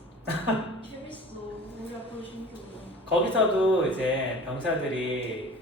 재밌어. 우리 아빠도 신기하고. 거기서도 이제 병사들이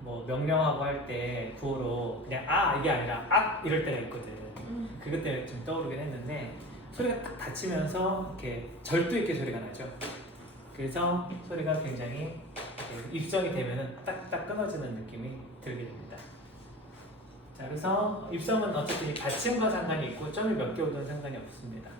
뭐 명령하고 할 때 구호로 그냥 이게 아니라 이럴 때가 있거든. 그것 때문에 좀 떠오르긴 했는데 소리가 딱 닫히면서 이렇게 절도 있게 소리가 나죠. 그래서 소리가 굉장히 입성이 되면은 딱딱 끊어지는 느낌이 들게 됩니다. 자, 그래서 입성은 어쨌든 받침과 상관이 있고 점이 몇 개 오든 상관이 없습니다.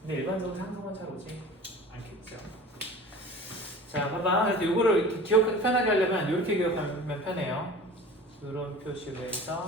근데 일반적으로 상성은 잘 오지 않겠죠. 자, 봐봐. 그래서 이거를 이렇게 기억하기 편하게 하려면 이렇게 기억하면 편해요. 이런 표시로 해서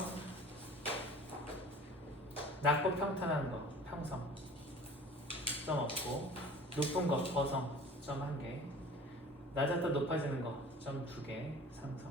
낮고 평탄한 거, 평성, 점 없고 높은 거, 거성, 점 1개, 낮았다 높아지는 거, 점 2개, 상성.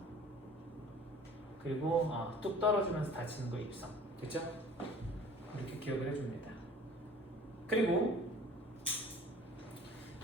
그리고 뚝 떨어지면서 다치는 거 입성. 됐죠? 이렇게 기억을 해줍니다. 그리고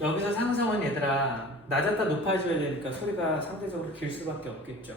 여기서 상성은 얘들아 낮았다 높아져야 되니까 소리가 상대적으로 길 수밖에 없겠죠.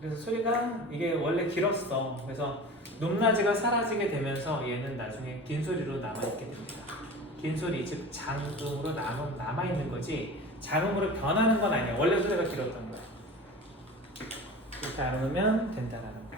그래서 소리가 이게 원래 길었어. 그래서 높낮이가 사라지게 되면서 얘는 나중에 긴 소리로 남아있게 됩니다. 긴 소리, 즉 장음으로 남아있는 거지 장음으로 변하는 건 아니야. 원래 소리가 길었던 거야. 이렇게 알아놓으면 된다라는 거.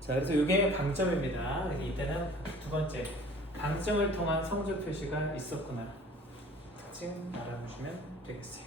자, 그래서 이게 방점입니다. 이때는 두 번째 방점을 통한 성조 표시가 있었구나. 지금 알아보시면 되겠어요.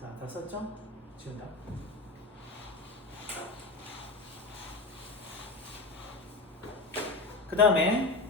자, 다 썼죠? 지운다. 그 다음에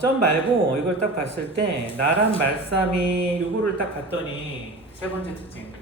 점 말고 이걸 딱 봤을 때 나란 말싸미 요거를 딱 봤더니 세 번째 특징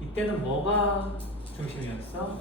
이때는 뭐가 중심이었어?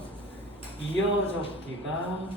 이어적기가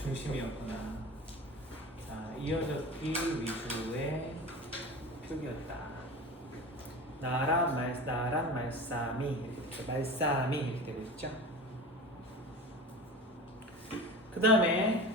중심이었구나. 자, 이어적기 위주의 표기였다. 나란 말싸미 이렇게 말싸미 이렇게 되고 있죠. 그 다음에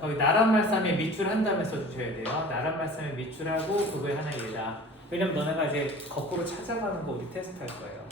거기 나란 말싸미에 밑줄 한 다음에 써주셔야 돼요. 나란 말싸미에 밑줄하고 그거에 하나 얘다. 왜냐면 너네가 이제 거꾸로 찾아가는 거 우리 테스트 할 거예요.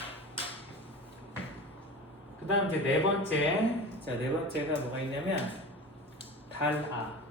그 다음 이제 네 번째. 자, 네 번째가 뭐가 있냐면 달아.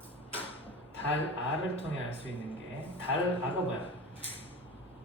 달아를 통해 알 수 있는 게 달아가 뭐야?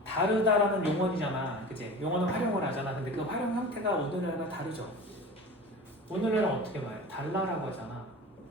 다르다라는 용언이잖아. 그치? 용언은 활용을 하잖아. 근데 그 활용 형태가 오늘날과 다르죠. 오늘날은 어떻게 말해? 달라라고 하잖아.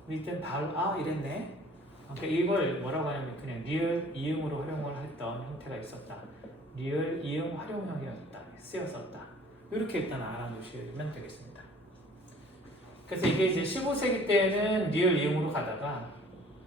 이때는 달아 이랬네. 그러니까 이걸 뭐라고 하냐면 그냥 리을 이응으로 활용을 했던 형태가 있었다. 리을 이응 활용형이었다. 쓰였었다. 이렇게 일단 알아놓으시면 되겠습니다. 그래서 이게 이제 15세기 때는 리을 이응으로 가다가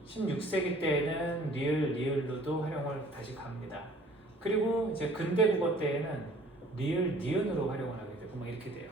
16세기 때는 리을로도 활용을 다시 갑니다. 그리고 이제 근대 국어 때에는 리을 니은으로 활용을 하게 되고 뭐 이렇게 돼요.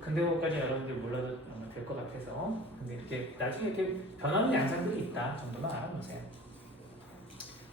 근대 국어까지 여러분들 몰라도 될 것 같아서 근데 이렇게 나중에 이렇게 변하는 양상들이 있다 정도만 알아놓으세요.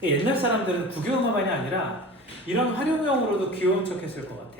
옛날 사람들은 국유음어만이 아니라 이런 활용형으로도 귀여운 척 했을 것 같아.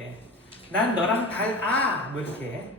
난 너랑 달아 뭐 이렇게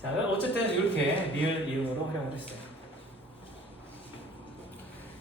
자, 어쨌든 이렇게 리을 이응으로 활용을 했어요.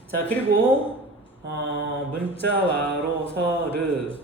자, 그리고 문자와로 서르.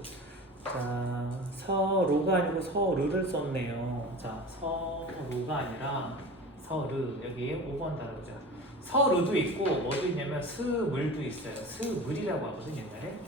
자, 서로가 아니고 서르를 썼네요. 자, 서로가 아니라 서르. 여기 5번 달아보자. 서르도 있고 뭐도 있냐면 스물도 있어요. 스물이라고 하거든 옛날에.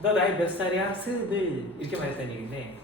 너 나이 몇 살이야? 스물 이렇게 말했다는 얘기인데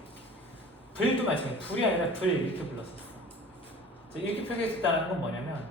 불도 마찬가지야. 불이 아니라 불 이렇게 불렀었어. 이렇게 표기했다는 건 뭐냐면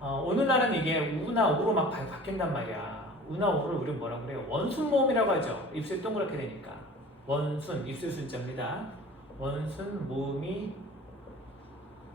오늘날은 이게 우나 오로 막 바뀐단 말이야. 우나 오를 우리 뭐라고 그래요? 원순 모음이라고 하죠. 입술이 동그랗게 되니까. 원순, 입술 순자입니다. 원순 모음이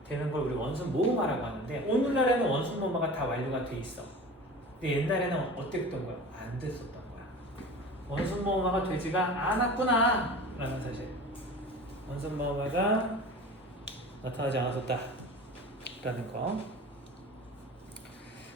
되는 걸 우리 원순 모음화라고 하는데 오늘날에는 원순 모음화가 다 완료가 돼 있어. 근데 옛날에는 어떻게 했던 거야? 안 됐었던 거야. 원순 모음화가 되지가 않았구나 라는 사실. 원순 모음화가 나타나지 않았었다 라는 거.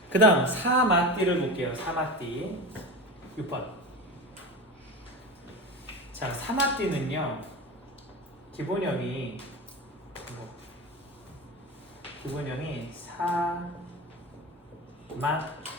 그 다음 사마띠를 볼게요. 사마띠 6번. 자, 사마띠는요 기본형이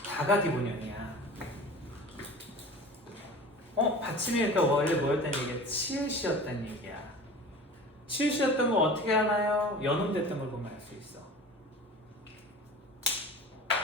다가 기본형이야. 받침이 원래 뭐였다는 얘기야? 치읓이었다는 얘기야. 치읓이었던 거 어떻게 하나요? 연음됐던 걸 보면 알 수 있어.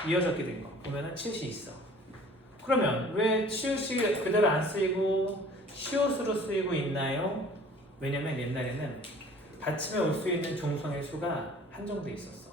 이어졌게 된 거 보면은 치읓이 있어. 그러면 왜 치읓이 그대로 안 쓰이고 시옷으로 쓰이고 있나요? 왜냐면 옛날에는 받침에 올 수 있는 종성의 수가 한정돼 있었어.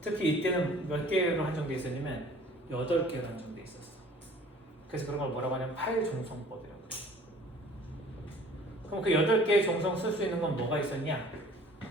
특히 이때는 몇 개로 한정돼 있었냐면 8개로 한정돼 있었어. 그래서 그런 걸 뭐라고 하냐면 8종성법이라고 그래. 그럼 그 8개의 종성 쓸 수 있는 건 뭐가 있었냐?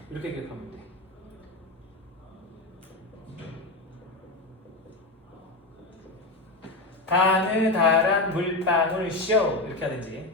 이렇게 기억하면 돼. 가느다란 물방울 쇼 이렇게 하든지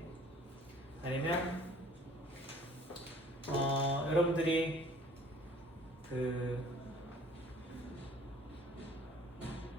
아니면 여러분들이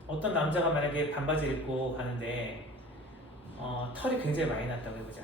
어떤 남자가 만약에 반바지를 입고 가는데 털이 굉장히 많이 났다고 해보자.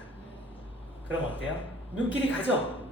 그럼 어때요? 눈길이 가죠?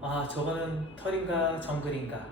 아, 저거는 털인가 정글인가?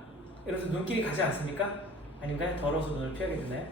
이러면서 눈길이 가지 않습니까? 아닌가요? 더러워서 눈을 피하게 되나요?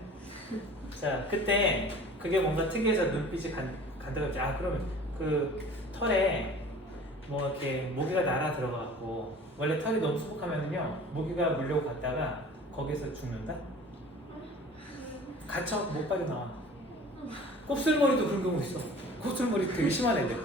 자, 그때 그게 뭔가 특이해서 눈빛이 간다고 했죠. 아, 그러면 그 털에 뭐 이렇게 모기가 날아 들어가갖고, 원래 털이 너무 수북하면은요 모기가 물려고 갔다가 거기서 죽는다? 갇혀 못 빠져나와. 곱슬머리도 그런 경우 있어. 곱슬머리 되게 심한 애들,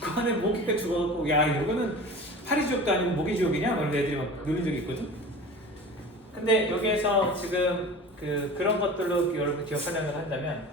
그 안에 모기가 죽어갖고 야 이거는 파리지옥도 아니고 모기지옥이냐? 뭐 이런 애들이 막 놀린 적이 있거든. 근데 여기에서 지금 그런 것들로 여러분 기억하려고 한다면,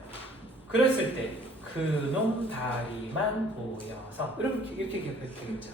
그랬을 때 그놈 다리만 보여서 이렇게 기억해도 되겠죠.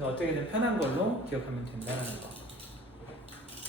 어떻게든 편한 걸로 기억하면 된다는 거.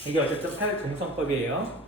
이게 어쨌든 8종성법이에요.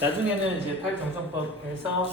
나중에는 이제 8종성법에서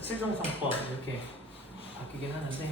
7종성법 이렇게 바뀌긴 하는데,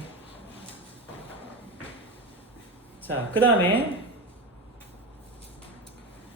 자, 그 다음에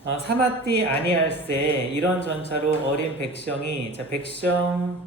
사마띠 아니할세 이런 전차로 어린 백성이, 자, 백성이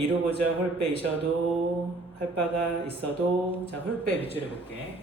이루고자 홀빼이셔도 할 바가 있어도, 자, 홀빼 밑줄에 볼게.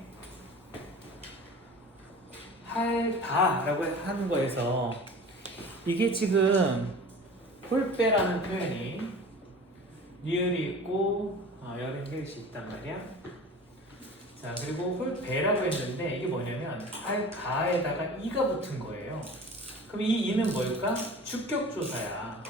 할 바라고 하는 거에서 이게 지금 홀빼라는 표현이 리을이 있고 여러 개씩 있단 말이야. 자, 그리고 홀배라고 했는데 이게 뭐냐면 할 가에다가 이가 붙은 거예요. 그럼 이 이는 뭘까? 주격조사야.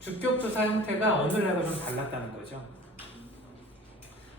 주격조사 형태가 오늘날과 좀 달랐다는 거죠.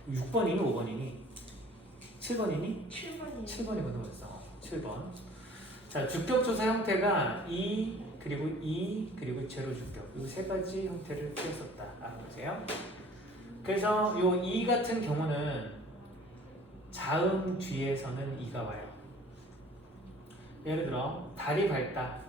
6번이니 5번이니? 7번이니? 7번이요. 7번이거든 벌써. 7번. 자, 주격조사 형태가 이 그리고 제로 주격, 이 세 가지 형태를 띄었었다. 알아보세요. 그래서 요 이 같은 경우는 자음 뒤에서는 이가 와요. 예를 들어 달이 밝다,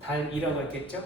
달이라고 했겠죠?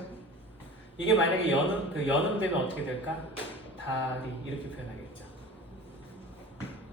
이게 만약에 연음되면 어떻게 될까? 달이 이렇게 표현하겠죠.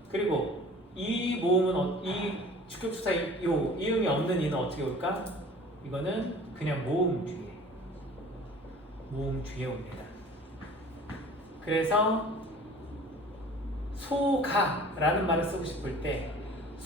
그리고 이 모음은 이 주격조사 이음이 없는 이는 어떻게 올까? 이거는 그냥 모음 뒤에 옵니다. 그래서 소가라는 말을 쓰고 싶을 때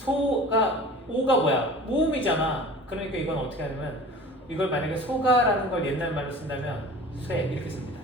오가 뭐야? 모음이잖아. 그러니까 이건 어떻게 하냐면, 이걸 만약에 소가라는 걸 옛날 말로 쓴다면 쇠 이렇게 씁니다.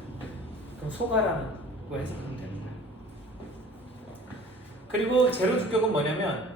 그럼 소가라는 거 해석하면 되는 거야. 그리고 제로 주격은 뭐냐면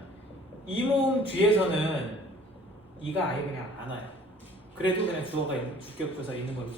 이 모음 뒤에서는 이가 아예 그냥 안 와요. 그래도 그냥 주어가 주격조사 있는 걸로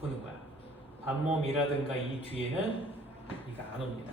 보는 거야. 반모음이라든가 이 뒤에는 이가 안 옵니다.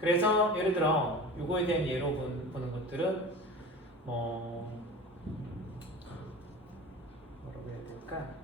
그래서 예를 들어 요거에 대한 예로 보는 것들은 뭐라고 해야 될까?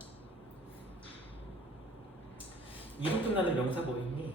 이로 끝나는 명사 뭐 있니?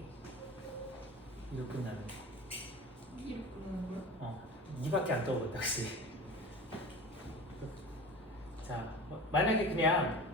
이로 끝나는 거. 이로 끝나는 거야? 이밖에 안 떠오른다, 그치? 자, 만약에 그냥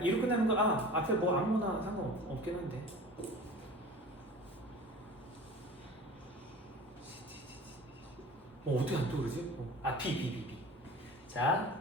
이로 끝나는 거, 앞에 뭐 아무나 상관없긴 한데. 어떻게 안 떠오르지? 비. 자,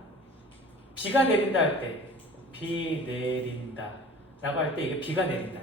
비가 내린다 할 때, 비 내린다 라고 할 때 이게 비가 내린다.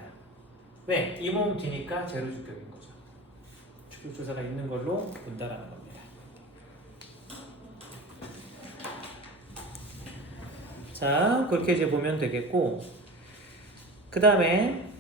왜? 이 모음 뒤니까 제로 주격인 거죠. 주격조사가 있는 걸로 본다라는 겁니다. 자, 그렇게 이제 보면 되겠고, 그 다음에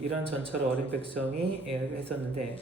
이런 전처럼 어린 백성이 했었는데,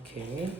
오케이.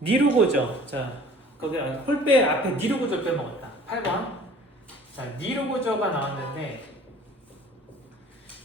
니루고저. 자, 거기 홀배 앞에 니루고저 빼먹었다. 8번. 자, 니루고저가 나왔는데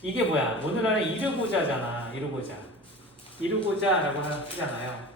이게 뭐야? 오늘날에 이르고자잖아. 이르고자라고 하잖아요.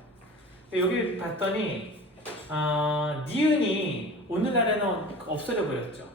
여기 봤더니 니은이 오늘날에는 없어져 버렸죠.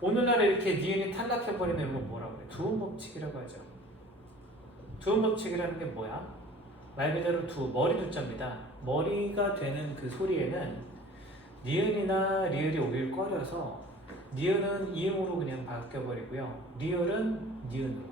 오늘날에 이렇게 니은이 탈락해버리는 이런 건 뭐라고 그래? 두음법칙이라고 하죠. 두음법칙이라는 게 뭐야? 말 그대로 머리 두자입니다. 머리가 되는 그 소리에는 니은이나 리을이 오길 꺼려서 니은은 이음으로 그냥 바뀌어버리고요. 리을은 니은으로.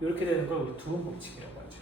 이렇게 되는 걸 우리 두음법칙이라고 하죠.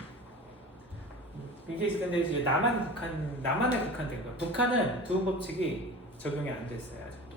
이게 근데 이제 남한에 국한된 거야. 북한은 두음 법칙이 적용이 안 됐어요 아직도.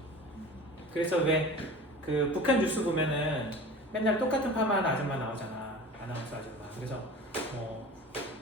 그래서 왜 그 북한 뉴스 보면은 맨날 똑같은 파마하는 아줌마 나오잖아. 아나운서 아줌마. 그래서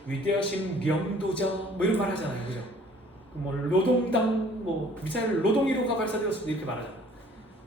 위대하신 명도자 뭐 이런 말 하잖아요, 그죠? 뭐 노동당 뭐 미사일 노동 1호가 발사되었습니다 이렇게 말하잖아.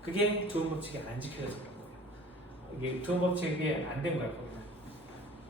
그게 두음 법칙이 안 지켜져서 그런 거예요. 이게 두음 법칙이 안 된 거야 거기는.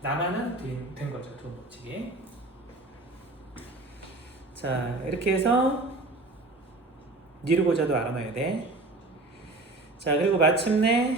남한은 된 거죠 두음 법칙이. 자 이렇게 해서 니르고자도 알아놔야 돼. 자 그리고 마침내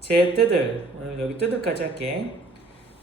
제 뜨들 오늘 여기 뜨들까지 할게.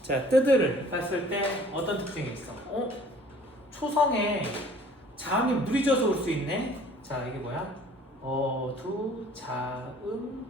자 뜨들을 봤을 때 어떤 특징이 있어? 초성에 자음이 무리져서 올 수 있네. 자 이게 뭐야? 어두 자음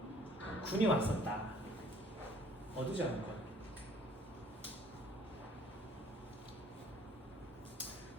군이 왔었다. 어두자음군.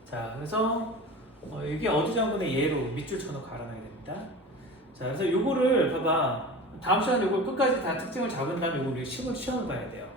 자 그래서 이게 어두자음군의 예로 밑줄 쳐놓고 알아놔야 됩니다. 자 그래서 요거를 봐봐. 다음 시간에 요걸 끝까지 다 특징을 잡은 다음에 요거 우리 시험을 봐야 돼요.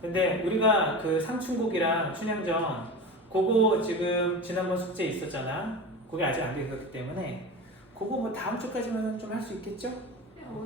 근데 우리가 그 상충곡이랑 춘향전 그거 지금 지난번 숙제 있었잖아. 그게 아직 안 되었기 때문에 그거 뭐 다음 주까지는 좀 할 수 있겠죠?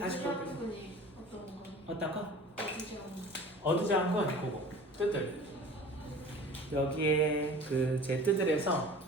다시 볼게요. 어디자분이 어떤 거? 어떤 거? 어디자분. 어두자한 건 그거 뜨들. 여기에 그 제 뜨들에서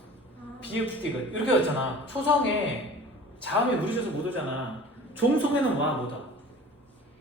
비읍디귿 이렇게 왔잖아. 초성에 자음이 무리져서 못 오잖아. 종성에는 와 못 와.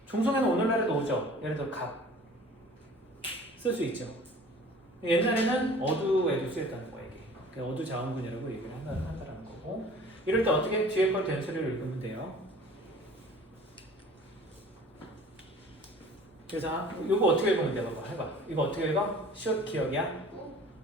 종성에는 오늘날에도 오죠. 예를 들어 갑 쓸 수 있죠. 옛날에는 어두에도 쓰였다는 거야 이게. 그러니까 어두 자음군이라고 얘기를 한다는 거고. 이럴 때 어떻게 뒤에 걸 된소리를 읽으면 돼요. 그래서 이거 어떻게 읽으면 돼? 봐봐 해봐. 이거 어떻게 읽어? 시옷 기억이야?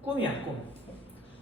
꿈이야 꿈.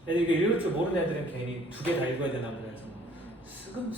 애들 이거 읽을 줄 모르는 애들은 괜히 두 개 다 읽어야 되나 보면서 스금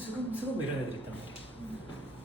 이런 애들 있단 말이야.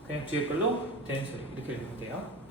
그냥 뒤에 걸로 되는 소리 이렇게 읽으면 돼요.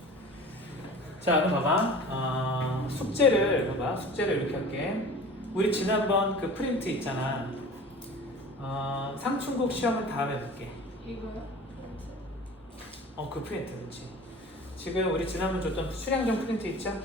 자 그럼 봐봐. 숙제를 이렇게 할게. 우리 지난번 그 프린트 있잖아. 상충곡 시험은 다음에 볼게. 이거요? 그 프린트 그렇지. 지금 우리 지난번 줬던 춘향전 프린트 있죠?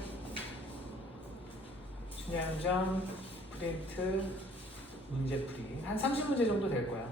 춘향전 프린트 문제풀이 한 30문제 정도 될 거야.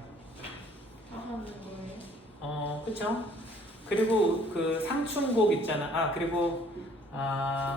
다 하는 거예요? 그쵸? 그리고 그 상충곡 있잖아. 그리고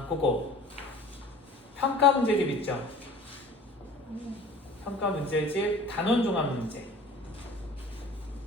그거 평가 문제집 있죠? 평가 문제집 단원 종합 문제.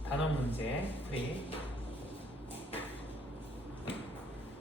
단원 문제 프리.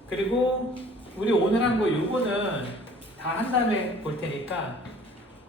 그리고 우리 오늘 한 거 요거는 다 한 다음에 볼 테니까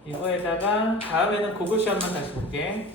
이거에다가 다음에는 그거 시험만 다시 볼게.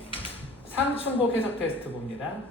상충곡 해석 테스트 봅니다.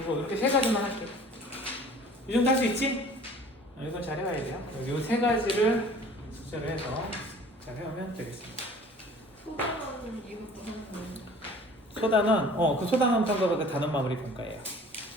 이거 이렇게 세 가지만 할게. 이 정도 할 수 있지? 이건 잘 해와야 돼요. 이 세 가지를 숙제로 해서 잘 해오면 되겠습니다. 소단원은 이것도 하는 거예요? 소단원, 그 소단원 평가가 그 단원 마무리 평가예요.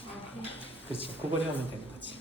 아, 그래? 그렇지. 그걸 해오면 되는 거지.